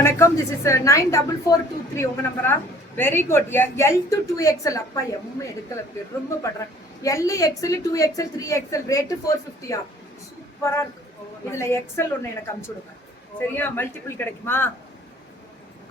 வணக்கம். This is 944223 உங்க நம்பரா? Very good. L to 2XL. அப்பா எம்மை எடுக்கல, ரொம்ப பண்றேன். L XL 2XL 3XL rate 450. சூப்பரா இருக்கு. இதுல XL ஒண்ணு எனக்கு அனுப்பிச்சு விடுங்க. சரியா? மல்டிபிள் கிடைக்குமா?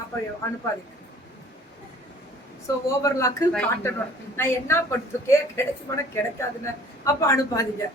அப்ப அனுப்பாதீங்க. சோ ஓவர்லாக் காட்டணும். நான் என்ன பண்றேன், கிடைக்குமானா கிடைக்காதுன்னு அப்ப அனுப்பாதீங்க.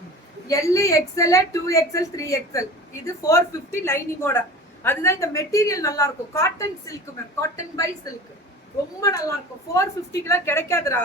L XL 2XL 3XL இது 450 லைனிங்கோட. அதுதான் இந்த மெட்டீரியல் நல்லா இருக்கும். Cotton silk ma'am, cotton by silk ரொம்ப நல்லா இருக்கும். 450க்குலாம் கிடைக்காதுடா.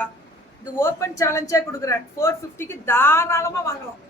இது ஓபன் சேலஞ்சே கொடுக்குறேன். 450க்கு தாராளமா வாங்கலாம்.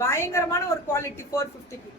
பயங்கரமான ஒரு குவாலிட்டி 450க்கு.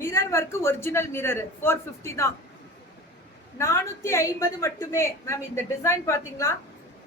மிரர் ஒர்க் ஒரிஜினல் மிரர் 450 தான். 450 மட்டுமே மேம். இந்த டிசைன் பாத்தீங்களா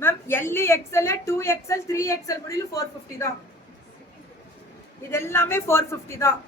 ma'am? L XL 2XL 3XL முடியல 450 தான். இது எல்லாமே 450 தான்.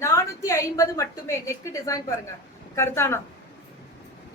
450 மட்டுமே. நெக் டிசைன் பாருங்க, கர்தானா.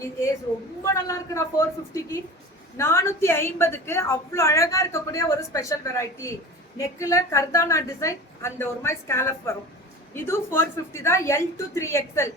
இது ரொம்ப நல்லா இருக்குடா 450க்கு. 450க்கு அவ்வளவு அழகா இருக்கக்கூடிய ஒரு ஸ்பெஷல் வெரைட்டி. நெக்ல கர்தானா டிசைன், அந்த ஒரு மாதிரி ஸ்கேலப் வரும். இது 450 தான். L to 3XL,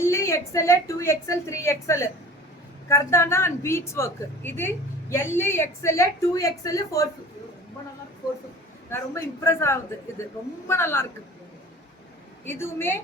L XL 2XL 3XL கர்தானா அண்ட் பீட்ஸ் ஒர்க். இது L XL 2XL 450. ரொம்ப நல்லா இருக்கு 450. நான் ரொம்ப இம்ப்ரெஸ் ஆகுது. இது ரொம்ப நல்லா இருக்கு. இதுவுமே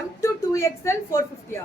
M to 2XL 450.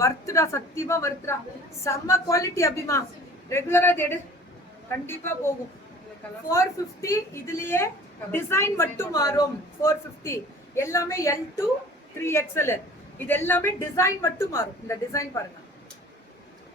வர்த்துடா சத்தியமா வர்த்துடா. செம்ம குவாலிட்டி அபிமா. ரெகுலரா தேடு, கண்டிப்பா போகும். 450. இதுலயே டிசைன் மட்டும் மாறும். 450 எல்லாமே L to 3XL. இது எல்லாமே டிசைன் மட்டும் மாறும். இந்த டிசைன் பாருங்க,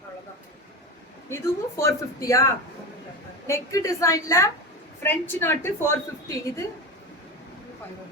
அவ்வளவுதான். இதுவும் 450. நெக் டிசைன்ல பிரெஞ்சு நாட்டு 450. இது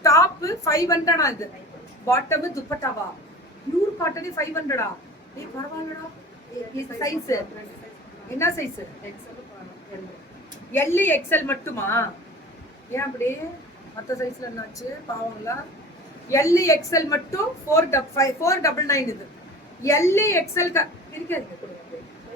டாப் 500. இது பாட்டம் துப்பட்டாவா? பியூர் காட்டனே 500. ஏய் பரவாயில்லடா. இது சைஸ் என்ன சைஸ்? L XL மட்டுமா? ஏன் அப்படி? மத்த சைஸ்ல என்னாச்சு பாவம்ல. L XL மட்டும் 499. இது L XL இருக்காது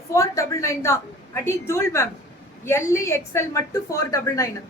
499 தான். அடி தூள் மேம். L XL மட்டும் 499.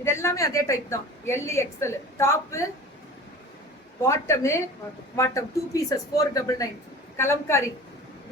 இது எல்லாமே அதே டைப் தான். L XL top bottom 2 pieces 499. Kalamkari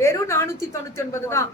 வெறும் 499 தான்.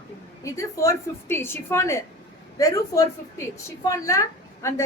இது 450. ஷிஃபான் வெறும் 450. ஷிஃபான்ல அந்த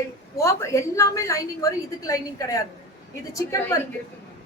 எல்லாமே லைனிங் வரும். இதுக்கு லைனிங் கிடையாது. இது சிக்கன் வர்க்.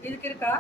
இதுக்கு இருக்கா?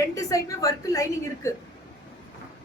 ரெண்டு சைடுமே வர்க் லைனிங் இருக்கு.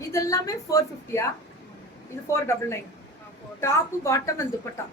இது எல்லாமே 450. இது 499. Top bottom and dupatta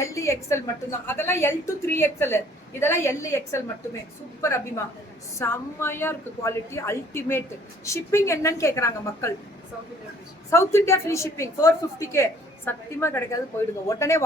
L XL மட்டும் தான். அதெல்லாம் L to 3XL. இதெல்லாம் L XL மட்டுமே. சூப்பர் அபிமா. செம்மையா இருக்கு குவாலிட்டி. அல்டிமேட். ஷிப்பிங் என்னன்னு கேக்குறாங்க மக்கள். சவுத் இந்தியா ஃப்ரீ ஷிப்பிங் 450க்கு. சத்தியமா கிடைக்காது, போயிடுங்க உடனே.